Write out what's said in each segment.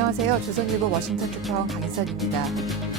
안녕하세요. 조선일보 워싱턴 특파원 강인선입니다.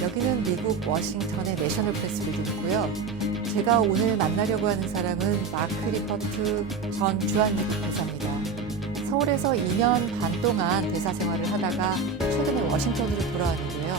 여기는 미국 워싱턴의 내셔널 프레스 빌딩이고요. 제가 오늘 만나려고 하는 사람은 마크 리퍼트 전 주한미국 대사입니다. 서울에서 2년 반 동안 대사 생활을 하다가 최근에 워싱턴으로 돌아왔는데요.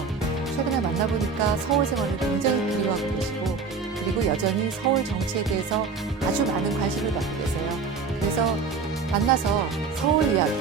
최근에 만나보니까 서울 생활을 굉장히 그리워하고 계시고 그리고 여전히 서울 정치에 대해서 아주 많은 관심을 갖고 계세요. 그래서 만나서 서울 이야기,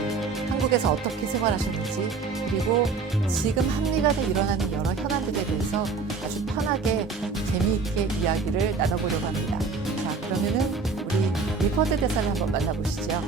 한국에서 어떻게 생활하셨는지 그리고 지금 한미간에 일어나는 여러 현안들에 대해서 아주 편하게 재미있게 이야기를 나눠보려고 합니다. 자, 그러면은 우리 리퍼트 대사를 한번 만나보시죠.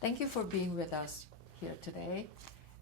Thank you for being with us here today.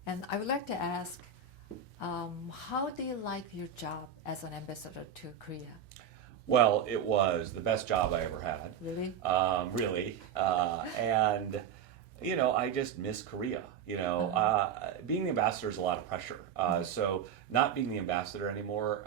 And I would like to ask, how do you like your job as an ambassador to Korea? Well, it was the best job I ever had. Really? Really. And, you know, I just miss Korea. You know, being the ambassador is a lot of pressure. So not being the ambassador anymore,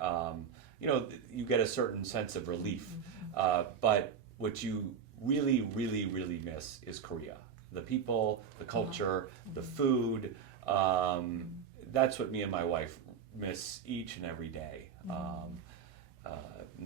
you know, you get a certain sense of relief. But what you really, really, really miss is Korea. The people, the culture, the food. That's what me and my wife miss each and every day.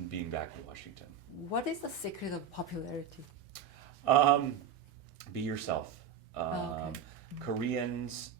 Being back in Washington. What is the secret of popularity? Be yourself. Okay. Koreans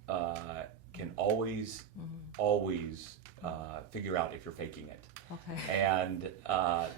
can always figure out if you're faking it. Okay. And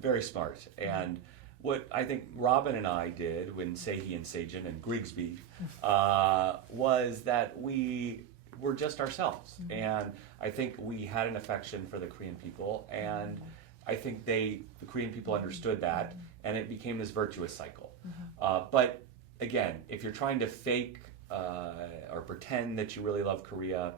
very smart. And what I think Robin and I did when Sehi and Sejin and Grigsby was that we were just ourselves. And I think we had an affection for the Korean people, and I think the Korean people understood that, and it became this virtuous cycle. But again, if you're trying to fake or pretend that you really love Korea,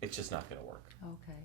it's just not going to work. Okay.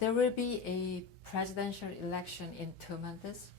There will be a presidential election in 2 months.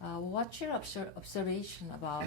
What's your observation about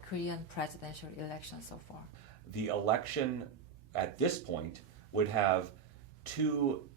Korean presidential election so far? The election at this point would have two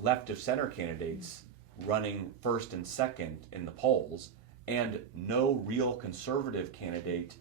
left of center candidates running first and second in the polls, and no real conservative candidate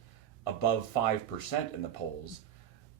above 5% in the polls.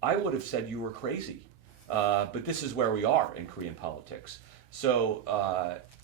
I would have said you were crazy. But this is where we are in Korean politics. So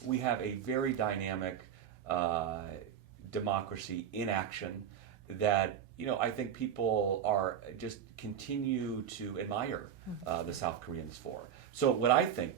we have a very dynamic democracy in action that, you know, I think people are just continue to admire the South Koreans for. So what I think,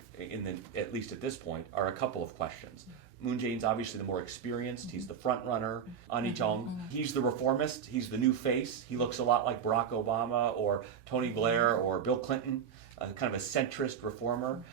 at least at this point, are a couple of questions. Moon Jae-in's obviously the more experienced. He's the front runner. An Hee-jung, he's the reformist. He's the new face. He looks a lot like Barack Obama or Tony Blair or Bill Clinton, kind of a centrist reformer.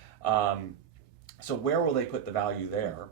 So where will they put the value there?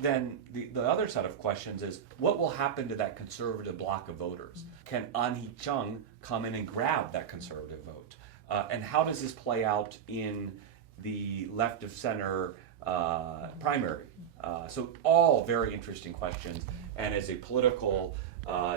Then the other set of questions is, what will happen to that conservative bloc of voters? Can An Hee-jung come in and grab that conservative vote? And how does this play out in the left of center primary? So all very interesting questions. And as a political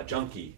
junkie,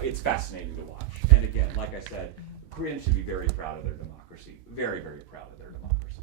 it's fascinating to watch. And again, like I said, Koreans should be very proud of their democracy. Very, very proud of their democracy.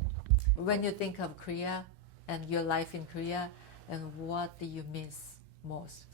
When you think of Korea and your life in Korea, and what do you miss most?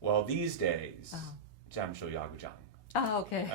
Well, these days, 잠실 야구장. Ah, okay.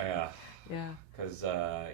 Yeah. Because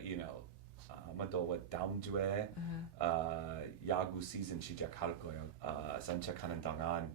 you know, 아마도 다음 주에 야구 시즌 시작할 거예요. 산책하는 동안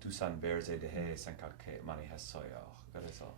두산 베어즈에 대해 생각해 많이 했어요. 그래서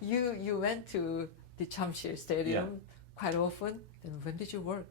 You went to the Chamsil Stadium quite often. Then when did you work?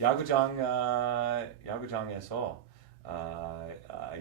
야구장에서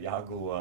야구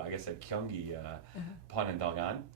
I guess 경기 보는 동안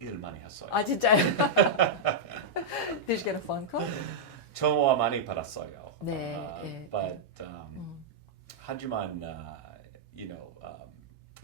일 많이 했어요. 아 진짜요? Did you get a phone call? 전화 많이 받았어요. 네. 예. But 하지만 you know,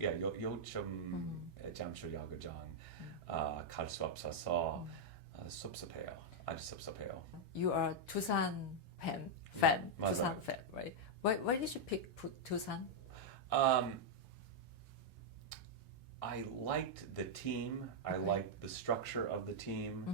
요즘 잠실 야구장 갈 수 없어서 섭섭해요. 아주 섭섭해요. You are Tusan fan, 맞아요. Tusan fan, right? Why did you pick Tusan? I liked the team. I liked the structure of the team.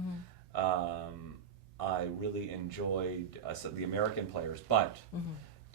I really enjoyed the American players, but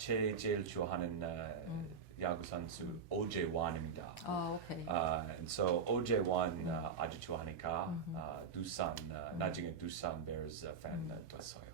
제일 좋아하는 야구 선수 오재환입니다. 오케이. And so 오재환 아주 좋아하니까 두산 나중에 두산 베어스 팬 됐어요.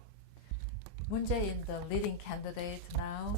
Moon Jae-in, the leading candidate now,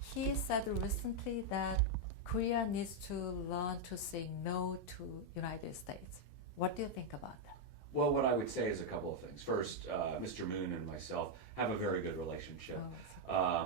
he said recently that Korea needs to learn to say no to United States. What do you think about that? Well, what I would say is a couple of things. First, Mr. Moon and myself have a very good relationship.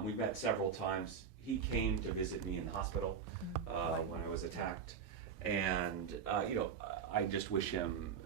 We've met several times. He came to visit me in the hospital when I was attacked. And, I just wish him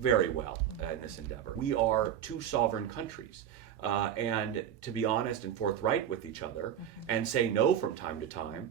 very well in this endeavor. We are two sovereign countries. And to be honest and forthright with each other and say no from time to time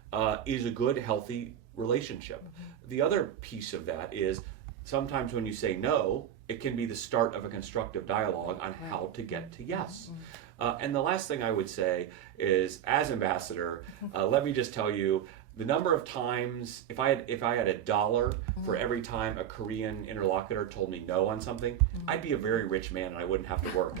is a good, healthy relationship. The other piece of that is sometimes when you say no, it can be the start of a constructive dialogue on how to get to yes. And the last thing I would say is, as ambassador, let me just tell you, the number of times, if I had $1 for every time a Korean interlocutor told me no on something, I'd be a very rich man and I wouldn't have to work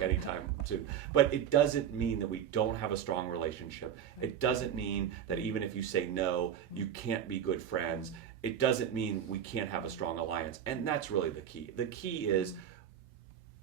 anytime soon. But it doesn't mean that we don't have a strong relationship. It doesn't mean that even if you say no, you can't be good friends. It doesn't mean we can't have a strong alliance. And that's really the key. The key is,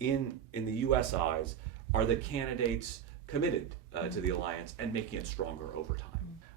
in the U.S. eyes, are the candidates committed to the alliance and making it stronger over time?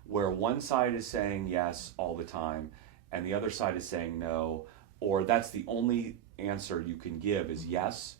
Where one side is saying yes all the time and the other side is saying no, or that's the only answer you can give is yes,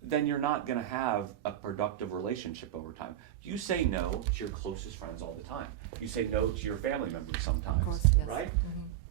then you're not going to have a productive relationship over time. You say no to your closest friends all the time. You say no to your family members sometimes, Of course, yes. right?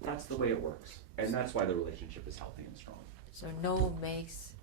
That's the way it works. And that's why the relationship is healthy and strong. So no makes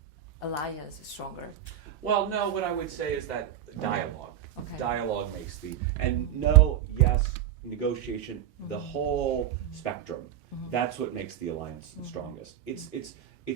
alliance stronger. Well, no, what I would say is that dialogue. Okay. Dialogue makes and no, yes, negotiation, the whole spectrum. That's what makes the alliance strongest. It's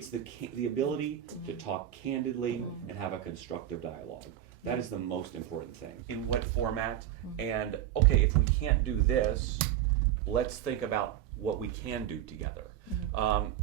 the ability to talk candidly and have a constructive dialogue. That is the most important thing. In what format? And okay, if we can't do this, let's think about what we can do together.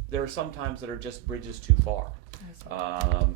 There are some times that are just bridges too far.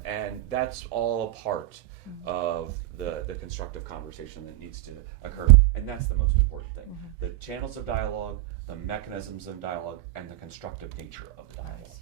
And that's all a part of the constructive conversation that needs to occur. And that's the most important thing. The channels of dialogue, the mechanisms of dialogue, and the constructive nature of the dialogue.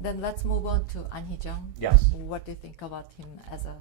Then let's move on to An Hee-jung. Yes. What do you think about him as a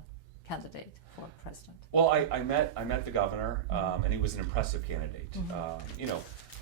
candidate for president? Well, I met the governor, and he was an impressive candidate.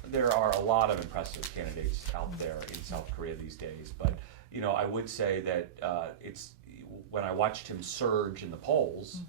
There are a lot of impressive candidates out there in South Korea these days, but I would say that it's when I watched him surge in the polls,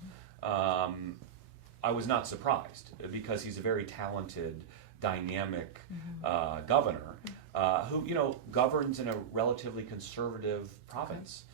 I was not surprised because he's a very talented, dynamic governor who governs in a relatively conservative province.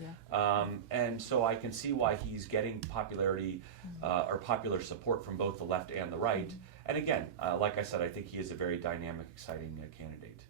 And so I can see why he's getting popularity or popular support from both the left and the right. And again, like I said, I think he is a very dynamic, exciting candidate.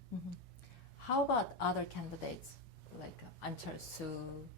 How about other candidates like An Chol-soo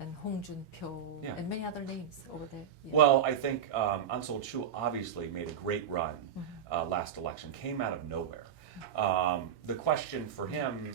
and Hong Jun-pyo and many other names over there? Yeah. Well, I think An Sol-chu obviously made a great run last election, came out of nowhere. The question for him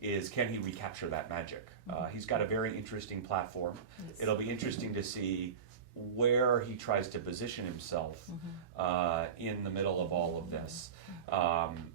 is, can he recapture that magic? He's got a very interesting platform. Yes. It'll be interesting to see where he tries to position himself in the middle of all of this.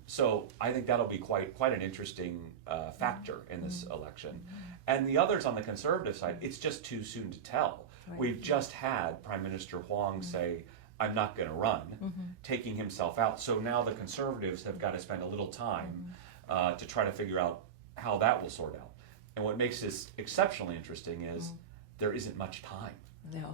So I think that'll be quite an interesting factor in this election. And the others on the conservative side, it's just too soon to tell. Right. We've just had Prime Minister Hwang say, I'm not going to run, taking himself out. So now the conservatives have got to spend a little time to try to figure out how that will sort out. And what makes this exceptionally interesting is there isn't much time. No.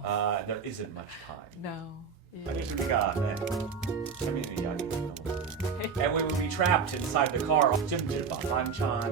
There isn't much time. No. Yeah. 안녕하십니까. 네. 재미있는 이야기 너무 많아요. And we would be trapped inside the car. 찜질방, 반찬.